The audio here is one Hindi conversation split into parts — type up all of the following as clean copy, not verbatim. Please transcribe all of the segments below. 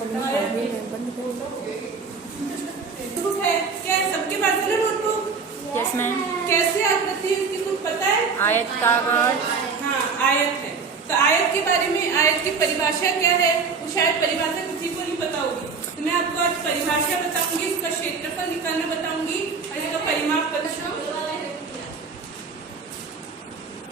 बुक है क्या? सबके पास है नोटबुक? Yes ma'am. कैसे आकृति है इसकी कुछ पता है? आयताकार। हाँ, आयत है। तो आयत के बारे में, आयत की परिभाषा क्या है वो शायद परिभाषा किसी को नहीं पता होगी। तो मैं आपको आज परिभाषा बताऊंगी, इसका क्षेत्रफल निकालना बताऊंगी और इसका परिमाप बताऊंगी।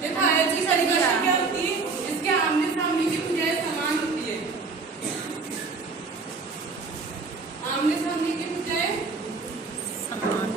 देखो आयत की परिभाषा क्या होती है? इसके आमने सामने की भुजाएं समान होती है। आमने सामने की भुजाएं समान।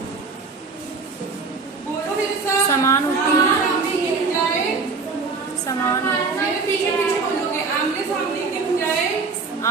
बोलो मेरे साथ। समान होती है। सामने की भुजाएं समान। मेरे पीछे पीछे बोलोगे। आमने सामने की भुजाएं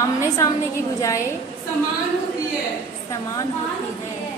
आमने सामने की भुजाएं समान होती है। समान होती है।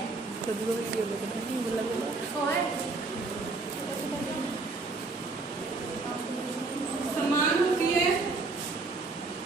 समान होती है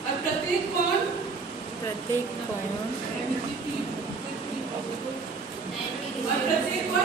और प्रत्येक कोण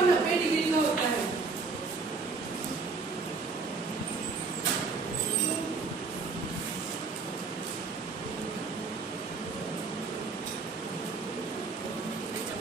90 डिग्री का होता है।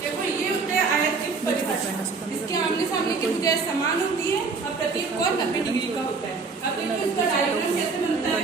देखो ये होता है आयत की परिभाषा। इसके आमने सामने की भुजाएं समान होती है और प्रत्येक कोण 90 डिग्री का होता है। अब देखो इसका डायग्राम कैसे बनता है।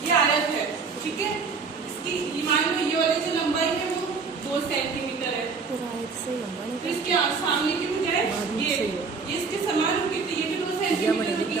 ये आयत है, ठीक है। इसकी मान लो ये वाली जो लंबाई है वो 2 सेंटीमीटर है। तो इसके सामने की बजाय ये इसके समान होगी तो ये भी 2 सेंटीमीटर होगी।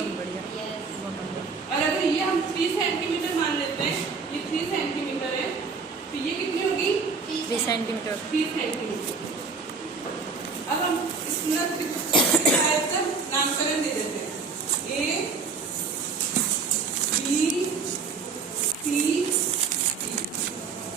और अगर ये हम 3 सेंटीमीटर मान लेते हैं, ये 3 सेंटीमीटर है, तो ये कितनी होगी? 3 सेंटीमीटर। 3 सेंटीमीटर। अब हम इसमें आयत का नामकरण दे देते हैं। A B C D।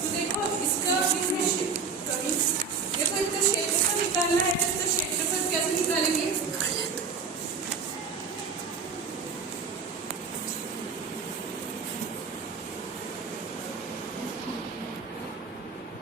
तो देखो इसका देखो इसका क्षेत्रफल निकालना है। तो इसका क्षेत्रफल कैसे निकालेंगे?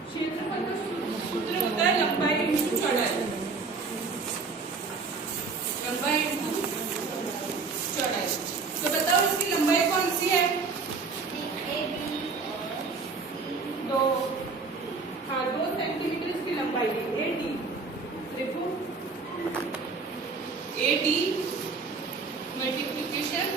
क्षेत्रफल का सूत्र होता है लंबाई इंटू चौड़ाई। लंबाई इंटू चौड़ाई। तो बताओ इसकी लंबाई कौन सी है? 2 सेंटीमीटर इसकी लंबाई है। AD देखो AD मल्टीप्लिकेशन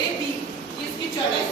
AB इसकी चौड़ाई।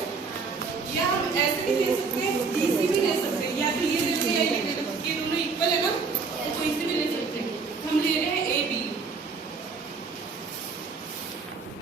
या हम ऐसे भी ले सकते हैं, DC भी ले सकते हैं, या तो ये ले लो या ये ले लो, ये दोनों इक्वल है ना, तो कोई से भी ले सकते हैं। हम ले रहे हैं AB।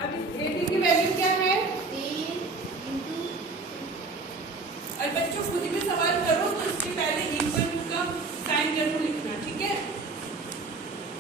अब इस AB की वैल्यू क्या है? और बच्चों खुद भी सवाल करो तो इसके पहले इक्वल टू का साइन जरूर लिखना, ठीक है।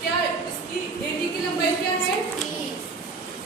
क्या इसकी AD की लंबाई क्या है?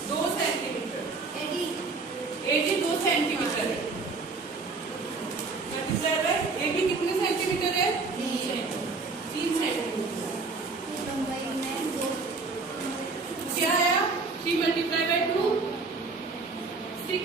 2 सेंटीमीटर। AD 2 सेंटीमीटर है। AB कितने सेंटीमीटर है? 3 सेंटीमीटर। क्या आया? 3 × 2 6।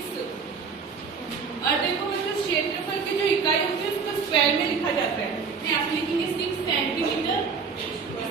और देखो बच्चों क्षेत्रफल की जो इकाई होती है उसको स्क्वायर में लिखा जाता है। यहाँ पे लिखेंगे 6 सेंटीमीटर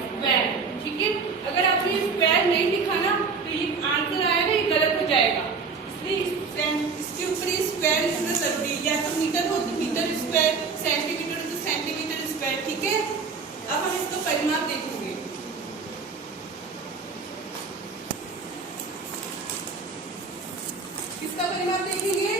स्क्वायर, ठीक है। अगर आपने स्क्वायर नहीं लिखा ना तो ये आंसर आया ना, ये गलत हो जाएगा। इसलिए इसके ऊपर ये स्क्वायर लिखना जरूरी है। या तो मीटर हो तो मीटर स्क्वायर, सेंटीमीटर हो तो सेंटीमीटर स्क्वायर, ठीक है। अब हम इसका परिमाप देखेंगे। किसका परिमाप देखेंगे?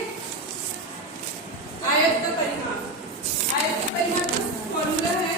आयत का परिमाप। आयत का परिमाप का फॉर्मूला है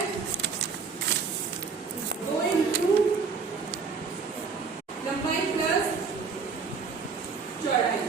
2 इंटू लंबाई प्लस चौड़ाई,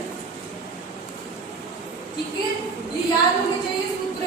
ठीक है। ये याद होने चाहिए सूत्र।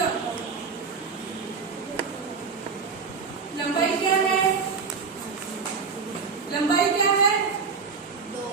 लंबाई क्या है? लंबाई क्या है? 2।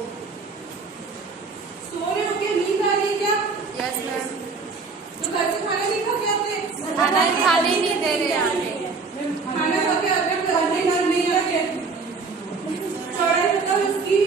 सो रहे हो क्या? नींद आ रही है क्या? Yes ma'am. तो घर से खाना नहीं खा के आते? खाना खाने नहीं दे रहे आगे। खाना खा के आते घर नहीं आते। चौड़ाई बताओ इसकी?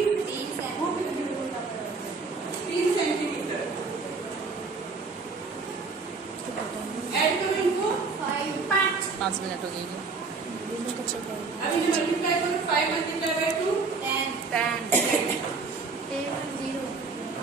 3 सेंटीमीटर। ऐड करो इनको 5 5 मिनट हो गई है। अब इन्हें मल्टीप्लाई करो, 5 मल्टीप्लाई बाय 2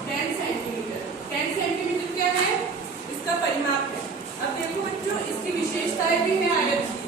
10 सेंटीमीटर। 10 सेंटीमीटर क्या है? इसका परिमाप है। अब देखो बच्चों, इसकी विशेषताएं भी है आयत की।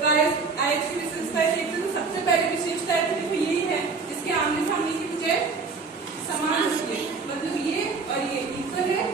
तो आयत की विशेषताएं देखते हैं तो सबसे पहले विशेषताएं तो देखो यही है, इसके आमने सामने की भुजाएं समान होती है, मतलब ये और ये इक्वल है,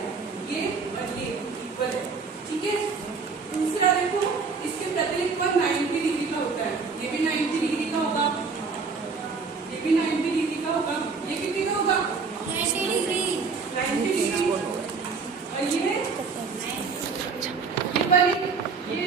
ये और ये इक्वल है, ठीक है। दूसरा देखो, इसके प्रतिलिप पर 90 डिग्री का होता है, ये भी 90 डिग्री का होगा, ये भी 90 डिग्री का होगा, ये कितने का होगा? 90 डिग्री। और ये पर ये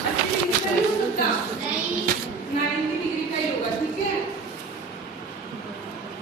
80 डिग्री का नहीं हो सकता, 90 डिग्री का ही होगा, ठीक है।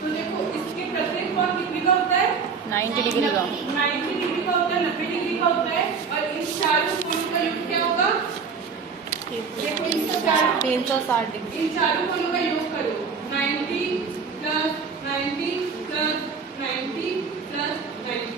तो देखो, इसके प्रत्येक कोण कितने का होता है? 90 डिग्री का। 90 डिग्री का होता है, 90 डिग्री का होता है। और इन चारों कोणों का योग क्या होगा? देखो, 360 डिग्री। इन चारों कोणों का योग करो, 90 प्लस 90 प्लस 90 प्लस 90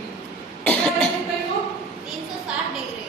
क्या होता है? वो 360 डिग्री।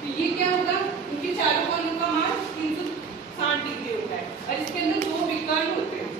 तो ये क्या होगा? इनके चारों कोणों का मान 360 डिग्री होता है। और इसके अंदर दो विकर्ण होते हैं,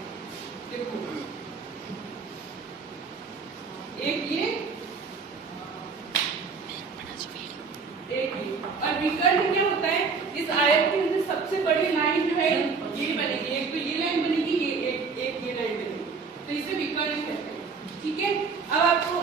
देखो, एक ये और विकर्ण क्या होता है? इस आयत के अंदर सबसे बड़ी लाइन जो है ये बनेगी, एक तो ये लाइन बनेगी, ये एक ये लाइन बनेगी, तो इसे विकर्ण कहते हैं, ठीक है। अब आपको